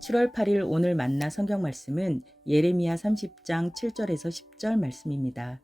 7월 8일 오늘 만나 성경 말씀은 예레미야 30장 7절에서 10절 말씀입니다.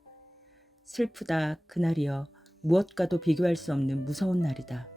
슬프다 그날이여, 무엇과도 비교할 수 없는 무서운 날이다.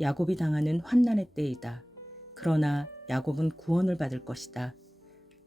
야곱이 당하는 환난의 때이다. 그러나 야곱은 구원을 받을 것이다.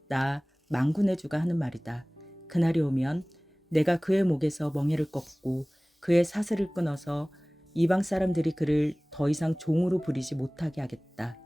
나 만군의 주가 하는 말이다. 그날이 오면 내가 그의 목에서 멍에를 꺾고 그의 사슬을 끊어서 이방 사람들이 그를 더 이상 종으로 부리지 못하게 하겠다.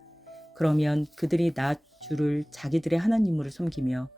그러면 그들이 나 주를 자기들의 하나님으로 섬기며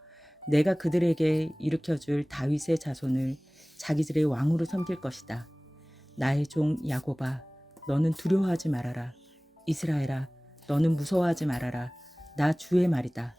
내가 그들에게 일으켜줄 다윗의 자손을 자기들의 왕으로 섬길 것이다. 나의 종 야곱아, 너는 두려워하지 말아라. 이스라엘아, 너는 무서워하지 말아라. 나 주의 말이다.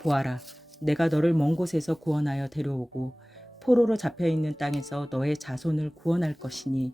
보아라, 내가 너를 먼 곳에서 구원하여 데려오고 포로로 잡혀있는 땅에서 너의 자손을 구원할 것이니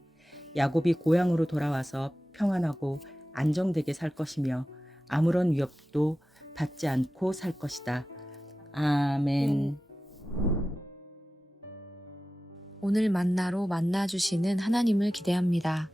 야곱이 고향으로 돌아와서 평안하고 안정되게 살 것이며 아무런 위협도 받지 않고 살 것이다. 아멘. 오늘 만나로 만나주시는 하나님을 기대합니다.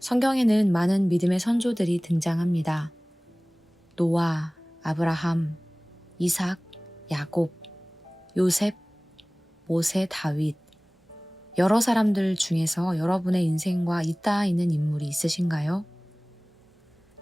성경에는 많은 믿음의 선조들이 등장합니다. 노아, 아브라함, 이삭, 야곱, 요셉, 모세, 다윗. 여러 사람들 중에서 여러분의 인생과 잇닿아 있는 인물이 있으신가요?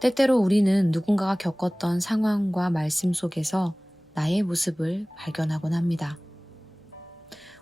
때때로 우리는 누군가가 겪었던 상황과 말씀 속에서 나의 모습을 발견하곤 합니다.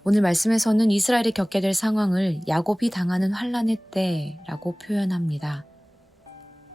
오늘 말씀에서는 이스라엘이 겪게 될 상황을 야곱이 당하는 환난의 때라고 표현합니다.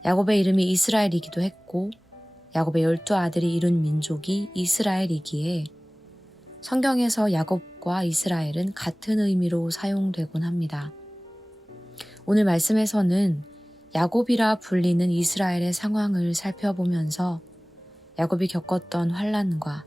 야곱의 이름이 이스라엘이기도 했고 야곱의 12아들이 이룬 민족이 이스라엘이기에 성경에서 야곱과 이스라엘은 같은 의미로 사용되곤 합니다. 오늘 말씀에서는 야곱이라 불리는 이스라엘의 상황을 살펴보면서 야곱이 겪었던 환난과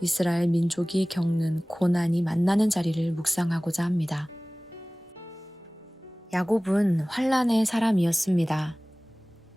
이스라엘 민족이 겪는 고난이 만나는 자리를 묵상하고자 합니다. 야곱은 환난의 사람이었습니다.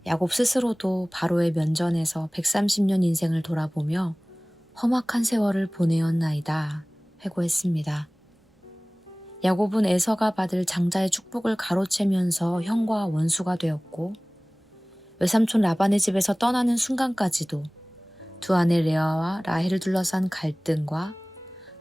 야곱 스스로도 바로의 면전에서 130년 인생을 돌아보며 험악한 세월을 보내었나이다 회고했습니다. 야곱은 에서가 받을 장자의 축복을 가로채면서 형과 원수가 되었고 외삼촌 라반의 집에서 떠나는 순간까지도 두 아내 레아와 라헬을 둘러싼 갈등과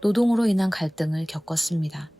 노동으로 인한 갈등을 겪었습니다.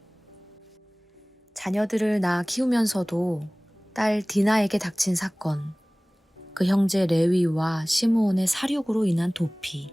자녀들을 낳아 키우면서도 딸 디나에게 닥친 사건, 그 형제 레위와 시므온의 살육으로 인한 도피,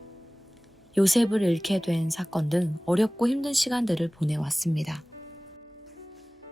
요셉을 잃게 된 사건 등 어렵고 힘든 시간들을 보내왔습니다.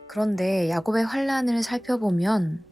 그런데 야곱의 환난을 살펴보면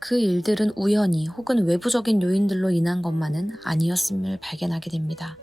그 일들은 우연히 혹은 외부적인 요인들로 인한 것만은 아니었음을 발견하게 됩니다.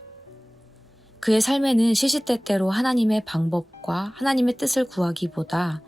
그의 삶에는 시시때때로 하나님의 방법과 하나님의 뜻을 구하기보다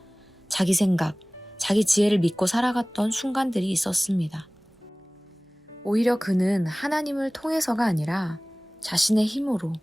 자기 생각, 자기 지혜를 믿고 살아갔던 순간들이 있었습니다. 오히려 그는 하나님을 통해서가 아니라 자신의 힘으로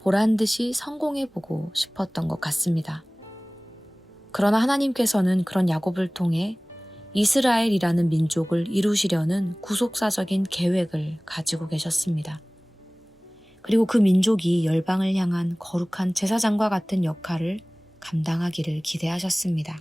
보란듯이 성공해보고 싶었던 것 같습니다. 그러나 하나님께서는 그런 야곱을 통해 이스라엘이라는 민족을 이루시려는 구속사적인 계획을 가지고 계셨습니다. 그리고 그 민족이 열방을 향한 거룩한 제사장과 같은 역할을 감당하기를 기대하셨습니다.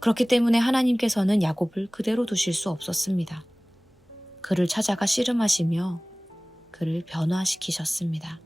그렇기 때문에 하나님께서는 야곱을 그대로 두실 수 없었습니다. 그를 찾아가 씨름하시며 그를 변화시키셨습니다.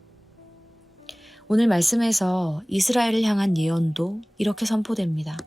오늘 말씀에서 이스라엘을 향한 예언도 이렇게 선포됩니다.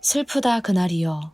슬프다 그날이여,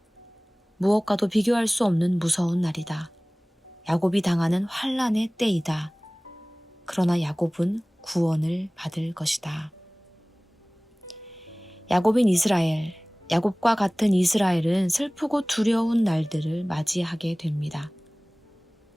무엇과도 비교할 수 없는 무서운 날이다. 야곱이 당하는 환난의 때이다. 그러나 야곱은 구원을 받을 것이다. 야곱인 이스라엘, 야곱과 같은 이스라엘은 슬프고 두려운 날들을 맞이하게 됩니다.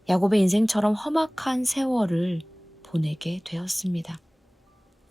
야곱의 인생처럼 험악한 세월을 보내게 되었습니다.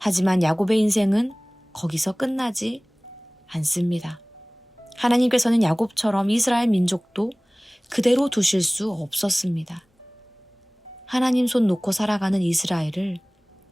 하지만 야곱의 인생은 거기서 끝나지 않습니다. 하나님께서는 야곱처럼 이스라엘 민족도 그대로 두실 수 없었습니다. 하나님 손 놓고 살아가는 이스라엘을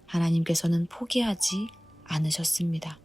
하나님께서는 포기하지 않으셨습니다.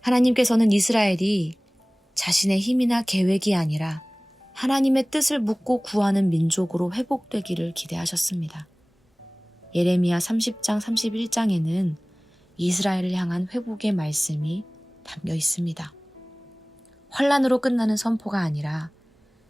하나님께서는 이스라엘이 자신의 힘이나 계획이 아니라 하나님의 뜻을 묻고 구하는 민족으로 회복되기를 기대하셨습니다. 예레미야 30장 31장에는 이스라엘을 향한 회복의 말씀이 담겨 있습니다. 환난으로 끝나는 선포가 아니라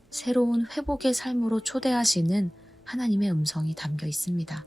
새로운 회복의 삶으로 초대하시는 하나님의 음성이 담겨 있습니다.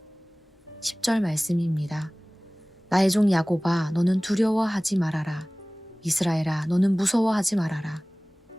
10절 말씀입니다. 나의 종 야곱아 너는 두려워하지 말아라. 이스라엘아 너는 무서워하지 말아라.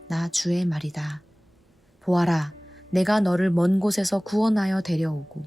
나 주의 말이다. 보아라 내가 너를 먼 곳에서 구원하여 데려오고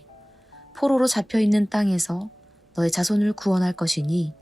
포로로 잡혀있는 땅에서 너의 자손을 구원할 것이니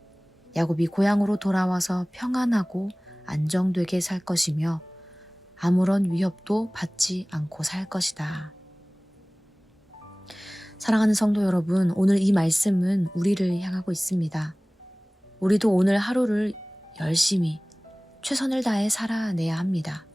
야곱이 고향으로 돌아와서 평안하고 안정되게 살 것이며 아무런 위협도 받지 않고 살 것이다. 사랑하는 성도 여러분, 오늘 이 말씀은 우리를 향하고 있습니다. 우리도 오늘 하루를 열심히 최선을 다해 살아내야 합니다.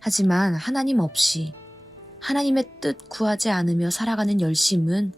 하지만 하나님 없이 하나님의 뜻 구하지 않으며 살아가는 열심은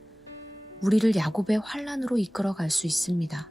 우리를 야곱의 환란으로 이끌어갈 수 있습니다.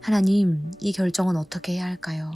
하나님, 이 결정은 어떻게 해야 할까요?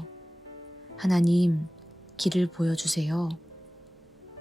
하나님, 길을 보여주세요.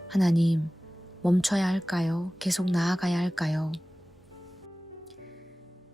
하나님, 멈춰야 할까요? 계속 나아가야 할까요?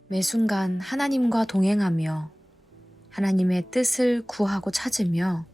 매 순간 하나님과 동행하며 하나님의 뜻을 구하고 찾으며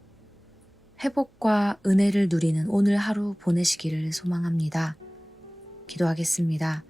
회복과 은혜를 누리는 오늘 하루 보내시기를 소망합니다. 기도하겠습니다.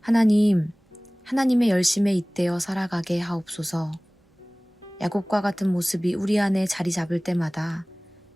하나님, 하나님의 열심에 잇대어 살아가게 하옵소서. 야곱과 같은 모습이 우리 안에 자리 잡을 때마다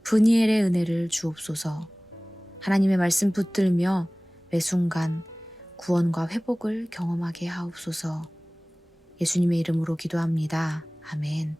브니엘의 은혜를 주옵소서. 하나님의 말씀 붙들며 매 순간 구원과 회복을 경험하게 하옵소서. 예수님의 이름으로 기도합니다. 아멘.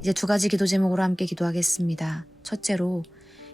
이제 두 가지 기도 제목으로 함께 기도하겠습니다. 첫째로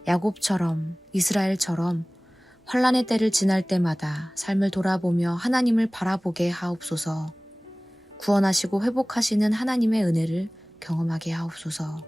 야곱처럼 이스라엘처럼 환란의 때를 지날 때마다 삶을 돌아보며 하나님을 바라보게 하옵소서. 구원하시고 회복하시는 하나님의 은혜를 경험하게 하옵소서.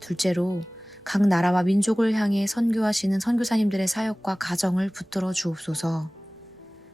둘째로 각 나라와 민족을 향해 선교하시는 선교사님들의 사역과 가정을 붙들어 주옵소서.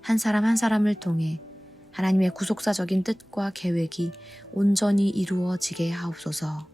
한 사람 한 사람을 통해 하나님의 구속사적인 뜻과 계획이 온전히 이루어지게 하옵소서.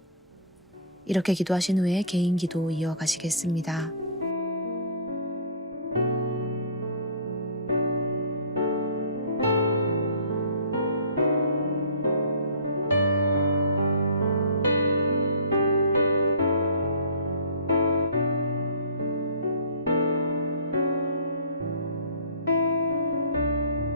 이렇게 기도하신 후에 개인 기도 이어가시겠습니다.